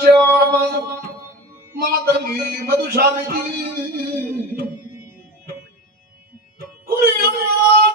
श्याम मातंगी मधुशाली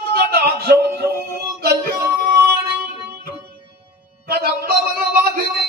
कटाक्षम कल्याणी कदम्ब वनवासिनी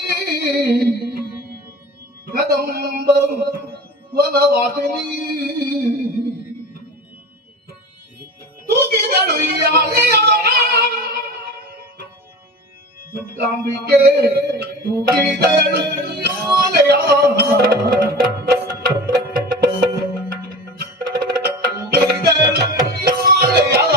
कदम्ब वनवासिनी दुर्गांबिके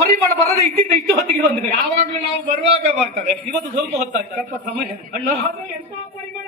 ಪರಿಮಳ ಬರದೆ ಇದ್ದಿದ್ದ ಇಷ್ಟು ಹೊತ್ತಿಗೆ ಬಂದಿದೆ. ಯಾವಾಗ್ಲೂ ನಾವು ಬರುವಾಗ ಬರ್ತದೆ. ಇವತ್ತು ಸ್ವಲ್ಪ ಹೊತ್ತಾಯ್ತು, ಸ್ವಲ್ಪ ಸಮಯ. ಅಣ್ಣ ಎಂತ ಪರಿಮಳ,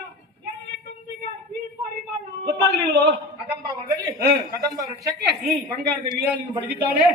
ಎಲ್ಲಿ ತುಂಬಿದೆ ಈ ಪರಿಮಳ? ಗೊತ್ತಾಗ್ಲಿಲ್ವಾ? ಕದಂಬ ವನದಲ್ಲಿ ಕದಂಬ ವೃಕ್ಷಕ್ಕೆ ಬಂಗಾರದ ವೀರಾಲಿಗೆ ಬಡಿದಿದ್ದಾಳೆ,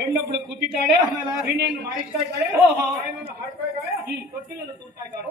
ಹೆಣ್ಣೊಬ್ಳು ಕೂತಿದ್ದಾಳೆ, ವೀಣೆಯನ್ನು ಮಾಡಿಸ್ತಾ ಇದ್ದಾಳೆ, ಬಾಯಿಯನ್ನು ಹಾಡ್ತಾ ಇದ್ದಾಳೆ, ತೊಟ್ಟಿಲನ್ನು ತೂಗ್ತಾ ಇದ್ದಾಳೆ.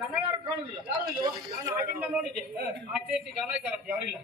ಜನಗಾರು ಕಾಣುದಿಲ್ಲ, ಯಾರು ಇಲ್ವಾ? ನಾನು ಆಗಿಂದ ನೋಡಿದ್ದೆ. ಆಚೆ ಈಚೆ ಜನ ಇದ್ದಾರೆ, ಯಾರಿಲ್ಲ.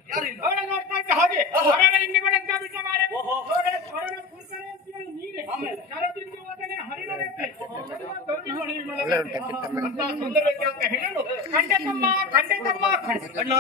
ಅವಳ ನೋಡ್ತಾ ಇದ್ದ ಹಾಗೆ ಹೊರಡ ಹಿಂದಿಗಳಂತ ಬಿಟ್ಟ ಮಾರೆ ಹೊರಡ ಕೂರ್ತಾನೆ ಅಂತೀವಿ ನೀರೆ. ಶರದಿದ್ದು ಹೋದನೆ ಹರಿದರಂತೆ ಸುಂದರಕ್ಕೆ ಅಂತ ಹೇಳಲು ಖಂಡಿತಮ್ಮ ಖಂಡಿತಮ್ಮ ಅಣ್ಣ,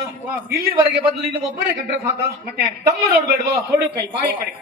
ಇಲ್ಲಿವರೆಗೆ ಬಂದು ನೀನು ಒಬ್ಬನೇ ಕಂಡ್ರೆ ಸಾಕ, ಮತ್ತೆ ತಮ್ಮ ನೋಡ್ಬೇಡ್ವಾ? ಹೊಡು ಕೈ ಬಾಯಿ ಕಡೆ.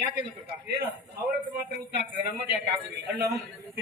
ಯಾಕೆ ಗೊತ್ತಾ? ಅವರದ್ದು ಮಾತ್ರ ಉತ್ತ ಆಗ್ತದೆ, ನಮ್ಮದು ಯಾಕೆ ಆಗುದಿಲ್ಲ? ಅಣ್ಣ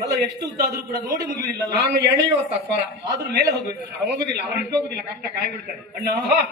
ಅಲ್ಲ, ಎಷ್ಟು ಉದ್ದಾದ್ರೂ ಕೂಡ ನೋಡಿ ಮುಗಿಲಿಲ್ಲ. ನಾನು ಎಳೆಯುವಂತ ಸ್ವರ ಆದ್ರೂ ಮೇಲೆ ಹೋಗ್ಬೇಕು. ಹೋಗುದಿಲ್ಲ, ಅವರಷ್ಟು ಹೋಗುದಿಲ್ಲ, ಕಷ್ಟ ಕಾಯಿ ಬಿಡ್ತಾರೆ. ಅಣ್ಣ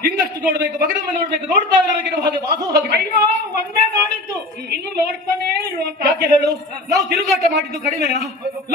ಇನ್ನಷ್ಟು ನೋಡ್ಬೇಕು, ಬಗದೊಮ್ಮೆ ನೋಡ್ಬೇಕು, ನೋಡ್ತಾ ಇರಬೇಕಿರೋ ಹಾಗೆ ವಾಸು ಹಾಗೆ. ಅಯ್ಯೋ ಒಂದೇ ಮಾಡಿದ್ದು ಇನ್ನು ನೋಡ್ತಾನೆ ಇರುವಂತ. ಯಾಕೆ ಹೇಳು? ನಾವು ತಿರುಗಾಟ ಮಾಡಿದ್ದು ಕಡಿಮೆಯ?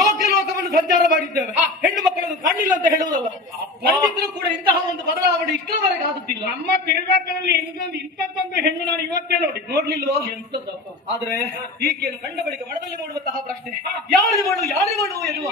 ಲೋಕವನ್ನು ಸಂಚಾರ ಮಾಡಿದ್ದೇವೆ, ಹೆಣ್ಣು ಮಕ್ಕಳನ್ನು ಕಾಣಿಲ್ಲ ಅಂತ ಹೇಳುವುದಲ್ಲ. ಕಂಡಿದ್ರು ಕೂಡ ಇಂತಹ ಒಂದು ಬದಲಾವಣೆ ಇಷ್ಟರವರೆಗೆ ಆಗುತ್ತಿಲ್ಲ. ನಮ್ಮ ತಿರುಗಾಟದಲ್ಲಿ ಇಂಥದ್ದೊಂದು ಹೆಣ್ಣು ನಾನು ಇವತ್ತೇ ನೋಡ್ಲಿಲ್ವೋ? ಎಂತದ್ದಪ್ಪ. ಆದ್ರೆ ಈಕೆಯನ್ನು ಕಂಡ ಬಳಿಕ ಮನದಲ್ಲಿ ಮಾಡುವಂತಹ ಪ್ರಶ್ನೆ, ಯಾರು ಮಾಡು ಎನ್ನುವ.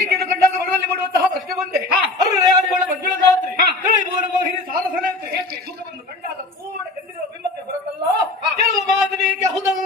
ಈಕೆಯನ್ನು ಕಂಡಾಗ ಮನದಲ್ಲಿ ಮಾಡುವಂತಹ ಪ್ರಶ್ನೆ ಬಂದೆ. ಮಂಜುಳ ಗಾತ್ರಿ ಕಳೆಯುವವನ ಮೋಹಿನಿ ಸಾರಸನೆ ಸುಖವನ್ನು ಕಂಡಾಗ ಪೂರ್ಣ ಕಂಡಿರುವ ಬಿಂಬಕ್ಕೆ ಹೊರತಲ್ಲ ಕೆಲವು ಮಾದನಿಗೆ ಹೌದಲ್ಲ.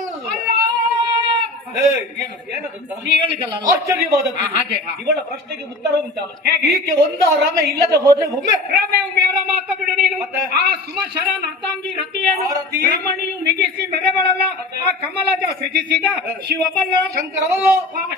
ನೀ ಹೇಳಿದಲ್ಲ ಆಶ್ಚರ್ಯವಾದ ಹಾಗೆ ಇವಳ ಪ್ರಶ್ನೆಗೆ ಉತ್ತರ ಉಂಟಾ? ಈಕೆ ಒಂದು ರಮೆ ಇಲ್ಲದೆ ಹೋದ್ರೆ ಒಮ್ಮೆ ರಮೆ ಒಮ್ಮೆ ಮಾತ ಬಿಡು ನೀನು. ಆ ಸುಮಶರ ನರ್ತಾಂಗಿ ರತಿಯನ್ನು ರಮಣಿಯು ಮಿಗಿಸಿ ಮೆರೆಬಳಲ್ಲ, ಆ ಕಮಲಜ ಸೃಜಿಸಿದ ಶಿವಬಲ್ಲ ಶಂಕರವಲ್ಲ,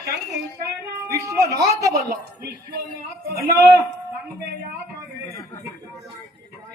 ಶಂಕರ ವಿಶ್ವನಾಥವಲ್ಲ. ವಿಶ್ವನಾಥ ಅಣ್ಣ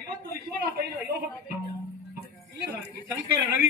ಇವತ್ತು ವಿಶ್ವನಾಥ ಇಲ್ಲ. ಶಂಕರ ರವಿ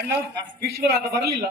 ಅಣ್ಣ ವಿಶ್ವನಾಥ ಬರಲಿಲ್ಲ.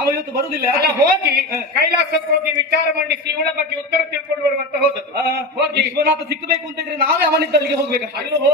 ಅವ ಇವತ್ತು ಬರುದಿಲ್ಲ. ಅಲ್ಲ, ಹೋಗಿ ಕೈಲಾಸಕ್ಕೆ ಹೋಗಿ ವಿಚಾರ ಮಂಡಿಸಿ ಇವಳ ಬಗ್ಗೆ ಉತ್ತರ ತಿಳ್ಕೊಂಡು ಬರುವಂತ ಹೋದದ್ದು. ಹೋಗಿ ವಿಶ್ವನಾಥ ಸಿಕ್ಕಬೇಕು ಅಂತ ಇದ್ರೆ ನಾವೇ ಅವನಿದ್ದ ಅಲ್ಲಿಗೆ ಹೋಗ್ಬೇಕು.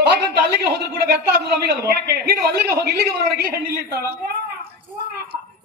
ಹಾಗಂತ ಅಲ್ಲಿಗೆ ಹೋದ್ರು ಕೂಡ ವ್ಯರ್ಥ ಆಗುದು ನಮಗಲ್ವಾ? ನೀನು ಅಲ್ಲಿಗೆ ಹೋಗಿ ಇಲ್ಲಿಗೆ ಬರೋವರೆಗೆ ಹೆಣ್ಣಿಲ್ಲಿ ಇರ್ತಾಳ.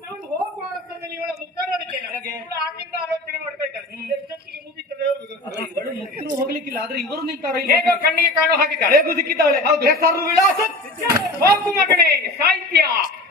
ನಾನು ಹೋಗುವ ಅವಸ್ಥೆಯಲ್ಲಿ ಇವಳ ಮುಖ ನೋಡಿದ್ದೇನೆ, ಆಗಿಂದ ಆಲೋಚನೆ ಮಾಡ್ತಾ ಇದ್ದಾರೆ ಎಷ್ಟೊತ್ತಿಗೆ ಮುಗಿತದೆ ಹೋಗುದು. ಇವಳು ಮುಕ್ತರು ಹೋಗ್ಲಿಕ್ಕಿಲ್ಲ, ಆದ್ರೆ ಇವರು ನಿಲ್ತಾರ. ಹೇಗೋ ಕಣ್ಣಿಗೆ ಕಾಣೋ ಹಾಕಿದ್ದಾರೆ, ಹೇಗೂ ಸಿಕ್ಕಿದ್ದಾಳೆ. ಹೆಸರು ವಿಳಾಸ. ಹೋಗು ಮಗನೇ ಸಾಹಿತ್ಯ,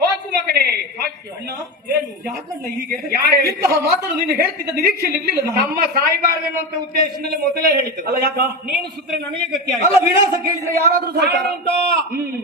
ಹೋಗು ಮಗನೇ ಸಾಹಿತ್ಯ. ಅಣ್ಣ ಏನು ಯಾಕಣ್ಣ ಹೀಗೆ? ಯಾರು ಇಂತಹ ಮಾತನ್ನು ನೀನು ಹೇಳ್ತಿದ್ದ ನಿರೀಕ್ಷೆಯಲ್ಲಿ ಇರ್ಲಿಲ್ಲ. ನಮ್ಮ ಸಾಯಿಬಾರದೆನ್ನುವಂತ ಉದ್ದೇಶದಲ್ಲಿ ಮೊದಲೇ ಹೇಳಿದ್ದು. ಅಲ್ಲ ಯಾಕ? ನೀನು ಸುತ್ರೆ ನನಗೆ ಗಟ್ಟಿಯಾಗಿ ಅಲ್ಲ, ವಿಳಾಸ ಕೇಳಿದ್ರೆ ಯಾರಾದ್ರೂ ಸಾಯ್ತಾರ? ಉಂಟು.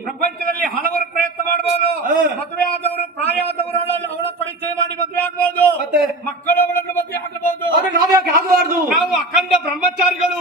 ಪ್ರಪಂಚದಲ್ಲಿ ಹಲವರು ಪ್ರಯತ್ನ ಮಾಡಬಹುದು. ಮದುವೆ ಆದವರು ಪ್ರಾಯ ಆದವರು ಅವಳ ಪರಿಚಯ ಮಾಡಿ ಮದುವೆ ಆಗಬಹುದು, ಮತ್ತೆ ಮಕ್ಕಳು ಅವಳನ್ನು ಮದುವೆ ಆಗಬಹುದು. ಆದ್ರೆ ನಾವ್ಯಾಕೆ ಆಗಬಾರ್ದು? ನಾವು ಅಖಂಡ ಬ್ರಹ್ಮಚಾರಿಗಳು.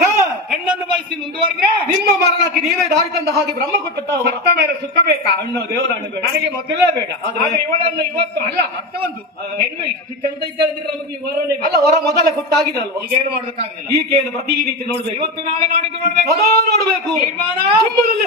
ಹೆಣ್ಣನ್ನು ಬಯಸಿ ಮುಂದುವರೆದ್ರೆ ನಿಮ್ಮ ಮರಣಕ್ಕೆ ನೀವೇ ದಾರಿ ತಂದ ಹಾಗೆ ಬ್ರಹ್ಮ ಕೊಟ್ಟ ಸತ್ತ ಮೇಲೆ ಸುಖ ಬೇಕಾ? ಅಣ್ಣ ದೇವರಾಣೆ ಬೇಡ, ನನಗೆ ಮೊದಲೇ ಬೇಡ. ಆದ್ರೆ ಇವಳನ್ನು ಇವತ್ತು ಅಲ್ಲ ಮತ್ತೊಂದು ಹೆಣ್ಣು ಇಷ್ಟು ಚಂದ ಇದ್ದಾಳೆ ನಮಗೆ ವಿವರಣೆ ಅಲ್ಲ, ಹೊರ ಮೊದಲೇ ಕೊಟ್ಟಾಗಿದಲ್ವ? ಈಗೇನು ಮಾಡೋದಕ್ಕಾಗಲಿಲ್ಲ. ಈಕೆಯನ್ನು ಪ್ರತಿ ರೀತಿ ನೋಡ್ಬೇಕು, ಇವತ್ತು ನಾಳೆ ನಾಡಿದ್ದು ನೋಡ್ಬೇಕು, ಸದಾ ನೋಡ್ಬೇಕು. ತೀರ್ಮಾನ ನಿಮ್ಮಲ್ಲಿ